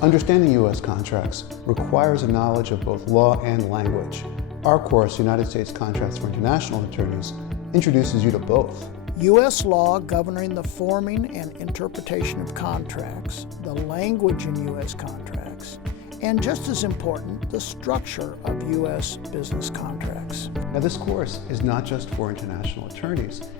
Understanding U.S. contracts requires a knowledge of both law and language. Our course, United States Contracts for International Attorneys, introduces you to both. U.S. law governing the forming and interpretation of contracts, the language in U.S. contracts, and just as important, the structure of U.S. business contracts. Now, this course is not just for international attorneys,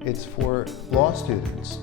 it's for law students,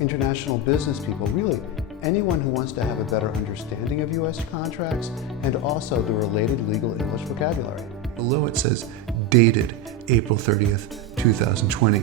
international business people, really anyone who wants to have a better understanding of U.S. contracts and also the related legal English vocabulary. Below it says, dated April 30th, 2020.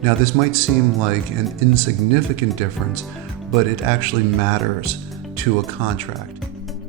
Now, this might seem like an insignificant difference, but it actually matters to a contract.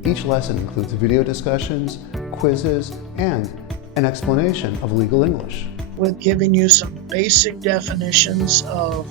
Each lesson includes video discussions, quizzes, and an explanation of legal English. With giving you some basic definitions of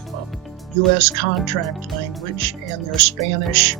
U.S. contract language and their Spanish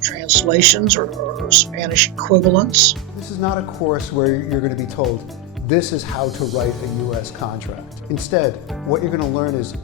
translations or Spanish equivalents. This is not a course where you're going to be told, this is how to write a U.S. contract. Instead, what you're going to learn is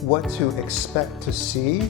what to expect to see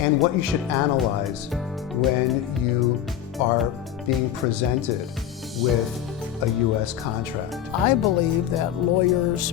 and what you should analyze when you are being presented with a U.S. contract. I believe that lawyers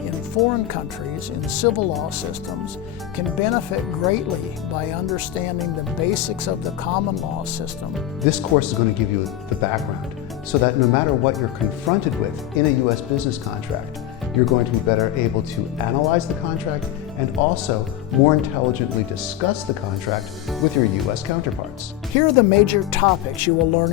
in foreign countries, in civil law systems, can benefit greatly by understanding the basics of the common law system. This course is going to give you the background so that no matter what you're confronted with in a U.S. business contract, you're going to be better able to analyze the contract and also more intelligently discuss the contract with your U.S. counterparts. Here are the major topics you will learn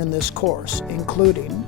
in this course, including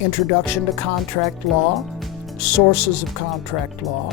Introduction to Contract Law, Sources of Contract Law,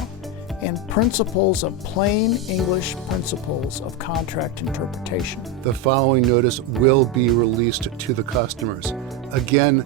and Principles of Plain English Principles of Contract Interpretation. The following notice will be released to the customers. Again,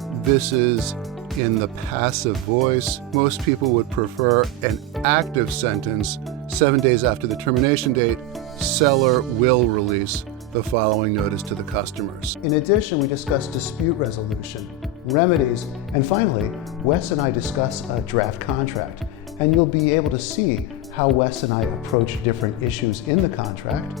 this is in the passive voice. Most people would prefer an active sentence. 7 days after the termination date, seller will release the following notice to the customers. In addition, we discuss dispute resolution, remedies, and finally, Wes and I discuss a draft contract, and you'll be able to see how Wes and I approach different issues in the contract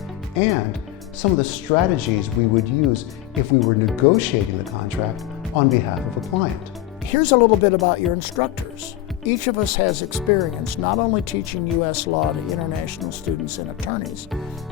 and some of the strategies we would use if we were negotiating the contract on behalf of a client. Here's a little bit about your instructors. Each of us has experience not only teaching U.S. law to international students and attorneys,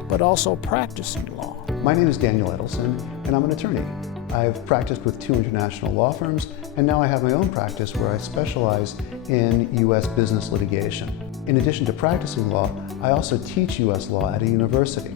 but also practicing law. My name is Daniel Edelson, and I'm an attorney. I've practiced with 2 international law firms, and now I have my own practice where I specialize in U.S. business litigation. In addition to practicing law, I also teach U.S. law at a university.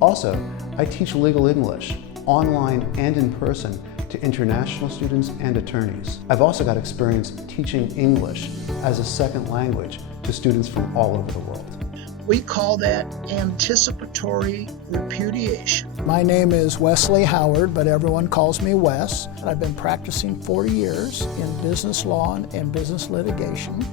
Also, I teach legal English, online and in person, to international students and attorneys. I've also got experience teaching English as a second language to students from all over the world. We call that anticipatory repudiation. My name is Wesley Howard, but everyone calls me Wes. I've been practicing 40 years in business law and business litigation.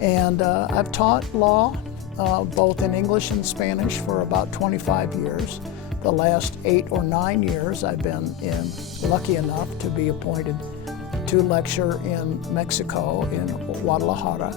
And I've taught law both in English and Spanish for about 25 years. The last 8 or 9 years I've been lucky enough to be appointed to lecture in Mexico, in Guadalajara,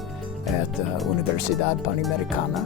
at Universidad Panamericana,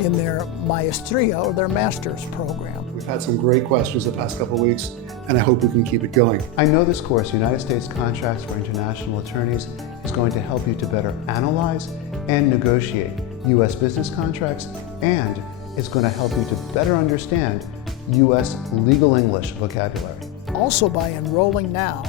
in their maestria, or their master's program. We've had some great questions the past couple of weeks, and I hope we can keep it going. I know this course, United States Contracts for International Attorneys, is going to help you to better analyze and negotiate U.S. business contracts, and it's going to help you to better understand U.S. legal English vocabulary. Also, by enrolling now,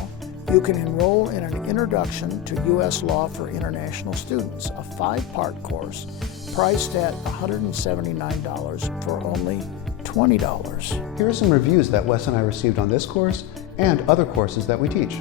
you can enroll in an Introduction to U.S. Law for International Students, a 5-part course priced at $179 for only $20. Here are some reviews that Wes and I received on this course and other courses that we teach.